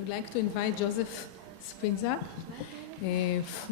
would like to invite Joseph Sprinzak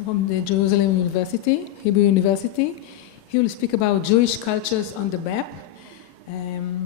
from the Jerusalem University, Hebrew University. He will speak about Jewish cultures on the map.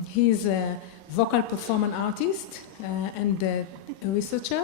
He's a vocal performance artist and a researcher,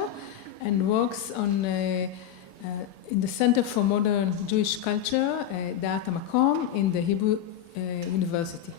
and works on in the Center for Modern Jewish Culture, Da'at HaMakom, in the Hebrew University.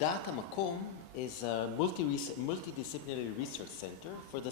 Da'at HaMakom is a multidisciplinary research center for the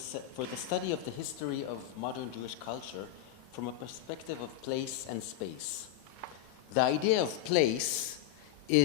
study of the history of modern Jewish culture from a perspective of place and space. The idea of place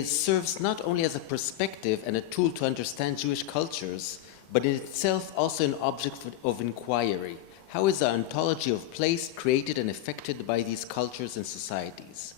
serves not only as a perspective and a tool to understand Jewish cultures, but in itself also an object of inquiry. How is the ontology of place created and affected by these cultures and societies?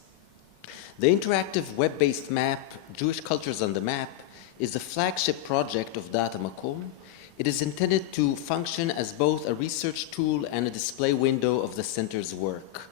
The interactive web-based map, Jewish Cultures on the Map, is the flagship project of Da'at HaMakom. It is intended to function as both a research tool and a display window of the center's work.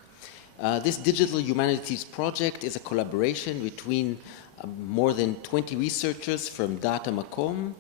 This digital humanities project is a collaboration between more than 20 researchers from Da'at HaMakom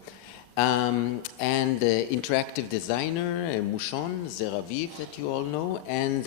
and interactive designer Mushon Zeraviv, that you all know, and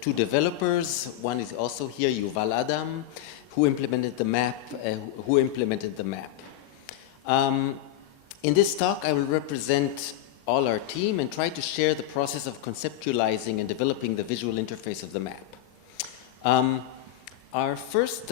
two developers. One is also here, Yuval Adam, who implemented the map. In this talk, I will represent all our team and try to share the process of conceptualizing and developing the visual interface of the map. Our first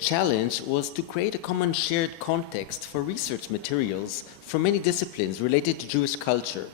challenge was to create a common shared context for research materials from many disciplines related to Jewish culture.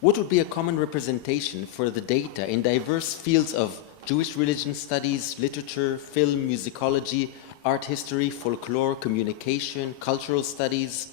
What would be a common representation for the data in diverse fields of Jewish religion studies, literature, film, musicology, art history, folklore, communication, cultural studies?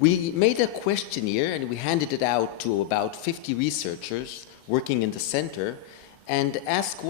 We made a questionnaire and we handed it out to about 50 researchers working in the center and asked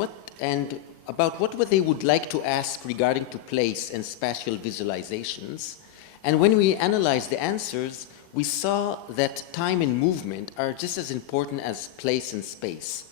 about what they would like to ask regarding to place and spatial visualizations. And when we analyzed the answers, we saw that time and movement are just as important as place and space.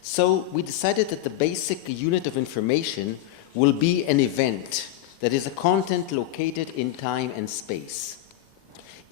So we decided that the basic unit of information will be an event, that is a content located in time and space.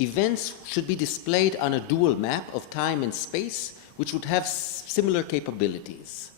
Events should be displayed on a dual map of time and space, which would have similar capabilities.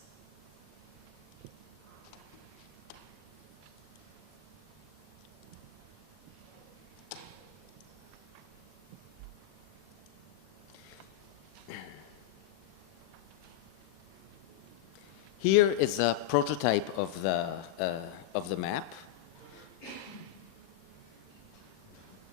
Here is a prototype of the map.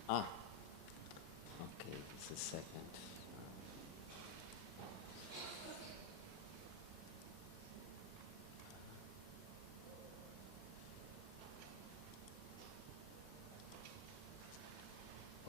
Okay, just a second.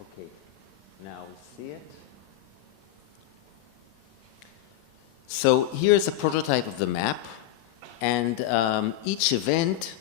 Okay, now we see it. So here's a prototype of the map. And each event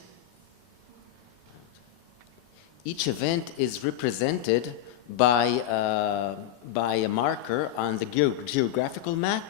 is represented by a marker on the geographical map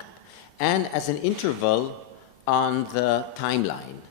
and as an interval on the timeline.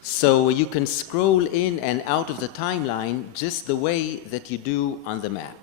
So you can scroll in and out of the timeline just the way that you do on the map.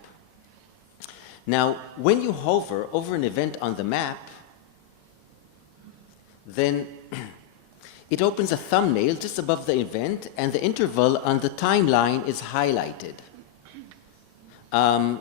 Now, when you hover over an event on the map, then it opens a thumbnail just above the event, and the interval on the timeline is highlighted. And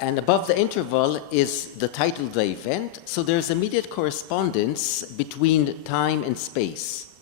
above the interval is the title of the event, so there's immediate correspondence between time and space.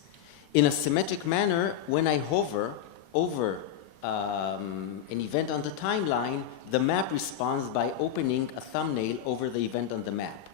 In a symmetric manner, when I hover over an event on the timeline, the map responds by opening a thumbnail over the event on the map.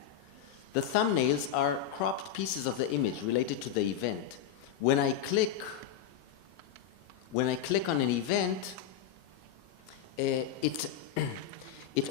The thumbnails are cropped pieces of the image related to the event. When I click on an event, it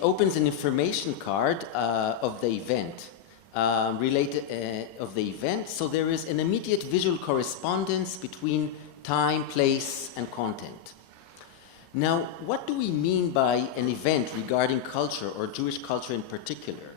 opens an information card of the event. of the event, so there is an immediate visual correspondence between time, place, and content. Now, what do we mean by an event regarding culture, or Jewish culture in particular?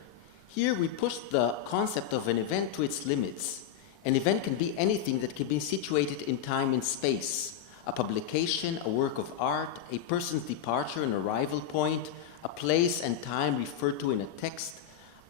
Here we push the concept of an event to its limits. An event can be anything that can be situated in time and space: a publication, a work of art, a person's departure and arrival point, a place and time referred to in a text,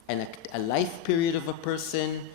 a life period of a person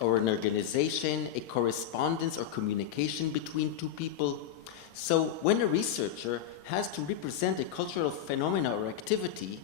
or an organization, a correspondence or communication between two people. So when a researcher has to represent a cultural phenomena or activity,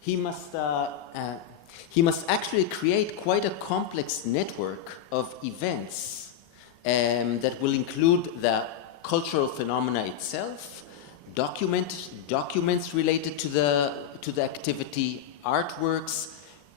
he must actually create quite a complex network of events that will include the cultural phenomena itself, documents related to the activity, artworks,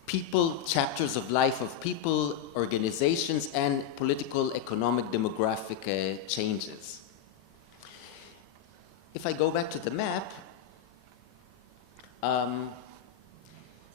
people, chapters of life of people, organizations, and political, economic, demographic changes. If I go back to the map,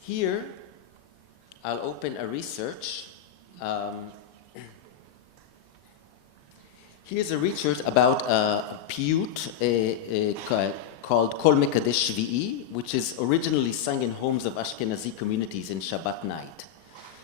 here I'll open a research. Here's a research about a piyut called Kol Mekadesh Shvi'i, which is originally sung in homes of Ashkenazi communities in Shabbat night.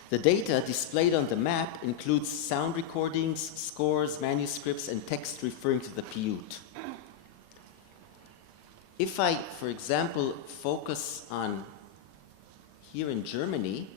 The data displayed on the map includes sound recordings, scores, manuscripts, and text referring to the piyut. If I, for example, focus on here in Germany,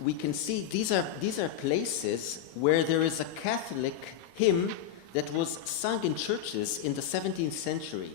we can see these are places where there is a Catholic hymn that was sung in churches in the 17th century.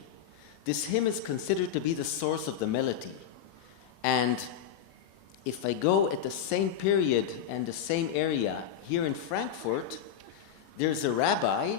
This hymn is considered to be the source of the melody. And if I go at the same period and the same area here in Frankfurt, there's a rabbi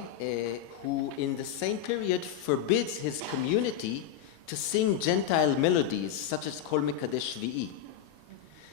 who in the same period forbids his community to sing Gentile melodies such as Kol Mekadesh Shvi'i.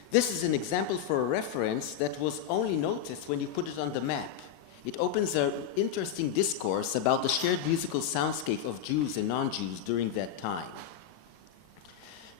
This is an example for a reference that was only noticed when you put it on the map. It opens an interesting discourse about the shared musical soundscape of Jews and non-Jews during that time.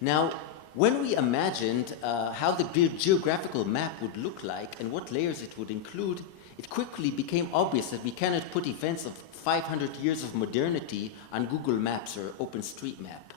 Now, when we imagined how the geographical map would look like and what layers it would include, it quickly became obvious that we cannot put events of 500 years of modernity on Google Maps or OpenStreetMap.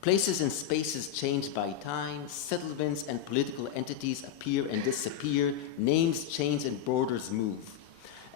Places and spaces change by time, settlements and political entities appear and disappear, names change and borders move.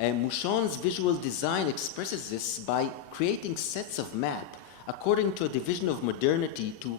Mouchon's visual design expresses this by creating sets of map according to a division of modernity to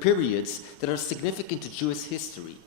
periods that are significant to Jewish history.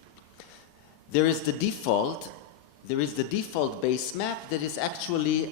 There is the default base map that is actually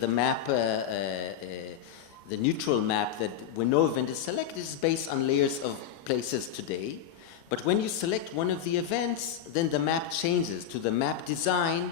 the map, the neutral map that when no event is selected is based on layers of places today. But when you select one of the events, then the map changes to the map design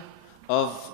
of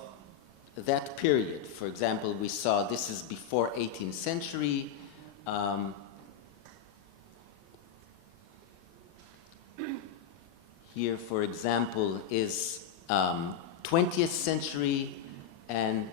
that period. For example, we saw this is before 18th century. Here, for example, is 20th century, and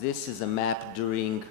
this is a map during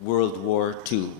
World War II.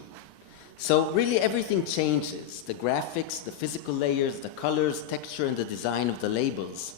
So really everything changes. The graphics, the physical layers, the colors, texture, and the design of the labels.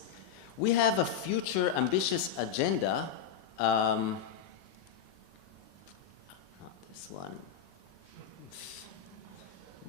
We have a future ambitious agenda. Not this one.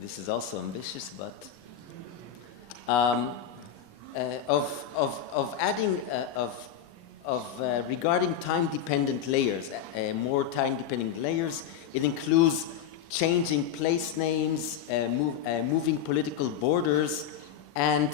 This is also ambitious, but regarding time-dependent layers, more time-dependent layers. It includes changing place names, moving political borders, and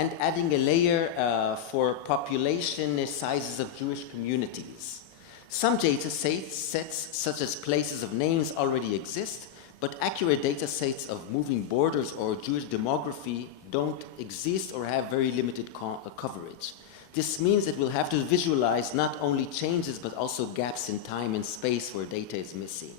adding a layer for population sizes of Jewish communities. Some data sets, such as places of names, already exist, but accurate data sets of moving borders or Jewish demography don't exist or have very limited coverage. This means that we'll have to visualize not only changes, but also gaps in time and space where data is missing.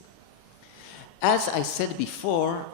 As I said before,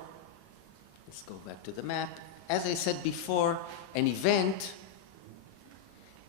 let's go back to the map. As I said before, an event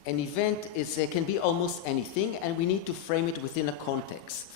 an event can be almost anything, and we need to frame it within a context.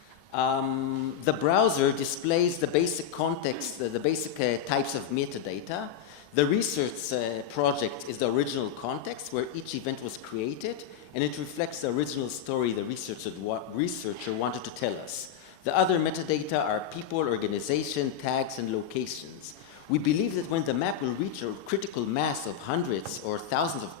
The browser displays the basic context, the basic types of metadata. The research project is the original context where each event was created, and it reflects the original story the researcher wanted to tell us. The other metadata are people, organization, tags, and locations. We believe that when the map will reach a critical mass of hundreds or thousands of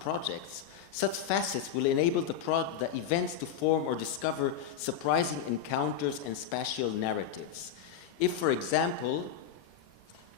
projects, such facets will enable the events to form or discover surprising encounters and spatial narratives. If, for example,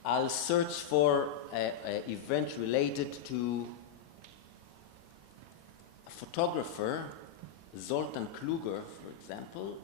I'll search for an event related to a photographer, Zoltan Kluger, for example.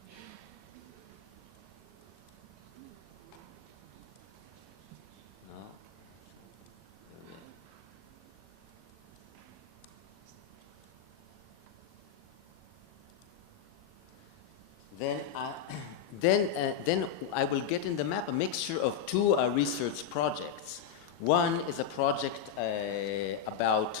Then I will get in the map a mixture of two research projects. One is a project about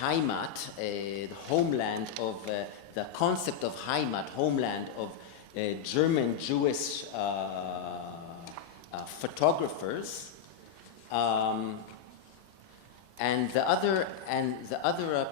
Heimat, the homeland of the concept of Heimat, homeland of German Jewish photographers. And the other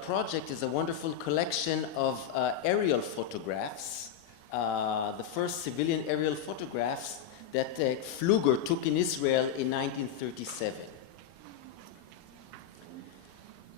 project is a wonderful collection of aerial photographs, the first civilian aerial photographs that Pfluger took in Israel in 1937.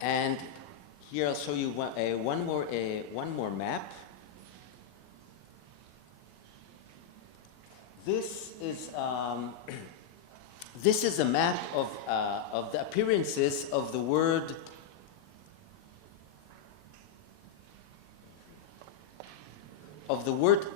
And here I'll show you one more map. This is a map of the appearances of the word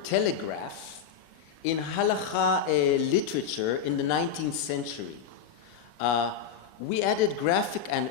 telegraph in halakha literature in the 19th century. We added graphic and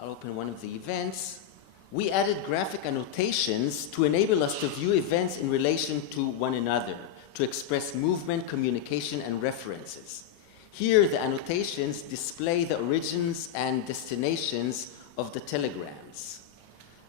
I'll open one of the events. We added graphic annotations to enable us to view events in relation to one another, to express movement, communication, and references. Here, the annotations display the origins and destinations of the telegrams.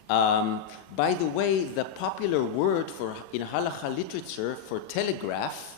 By the way, the popular word in halakha literature for telegraph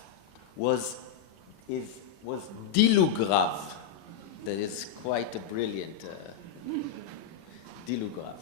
was dilugrav. That is quite a brilliant dilugrav.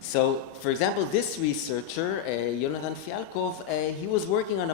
So, for example, this researcher, Yonatan Fialkov, he was working on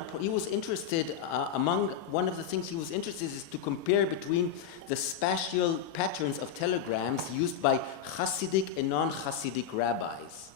one of the things he was interested in is to compare between the spatial patterns of telegrams used by Hasidic and non-Hasidic rabbis.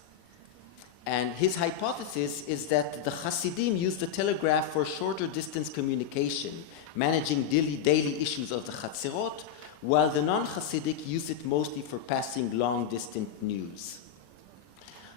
And his hypothesis is that the Hasidim used the telegraph for shorter distance communication, managing daily issues of the Chatzirot, while the non-Hasidic used it mostly for passing long-distance news.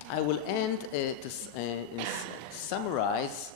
I will end to summarize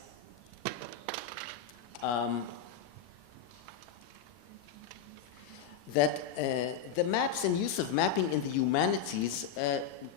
that the maps and use of mapping in the humanities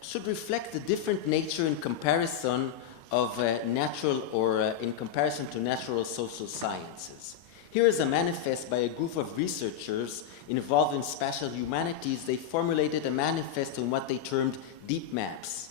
should reflect the different nature in comparison of natural or in comparison to natural social sciences. Here is a manifest by a group of researchers involved in spatial humanities. They formulated a manifest on what they termed deep maps.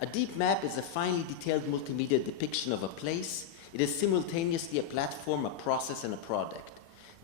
A deep map is a finely detailed multimedia depiction of a place. It is simultaneously a platform, a process, and a product.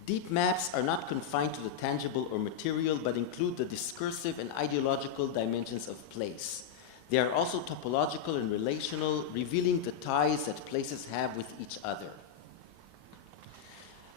Deep maps are not confined to the tangible or material, but include the discursive and ideological dimensions of place. They are also topological and relational, revealing the ties that places have with each other.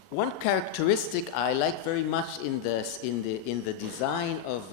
One characteristic I like very much in the design of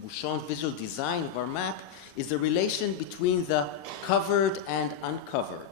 Bouchon's visual design of our map is the relation between the covered and uncovered.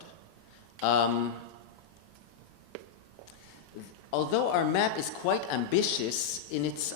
Although our map is quite ambitious in its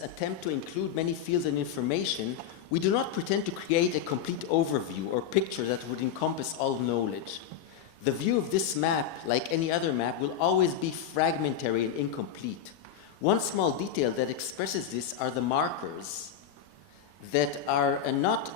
attempt to include many fields and information, we do not pretend to create a complete overview or picture that would encompass all knowledge. The view of this map, like any other map, will always be fragmentary and incomplete. One small detail that expresses this are the markers that are not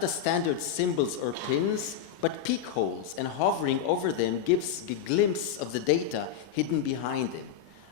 the standard symbols or pins, but peak holes, and hovering over them gives a glimpse of the data hidden behind them.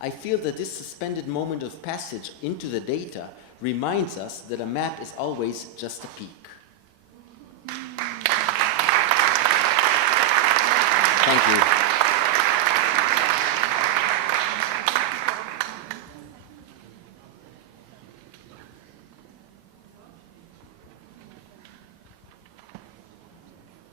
I feel that this suspended moment of passage into the data reminds us that a map is always just a peak. Thank you.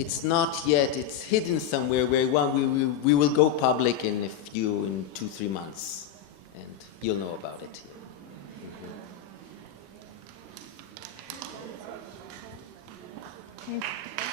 It's not yet. It's hidden somewhere where we will go public in 2-3 months, and you'll know about it.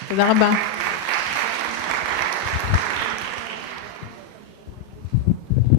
תודה רבה.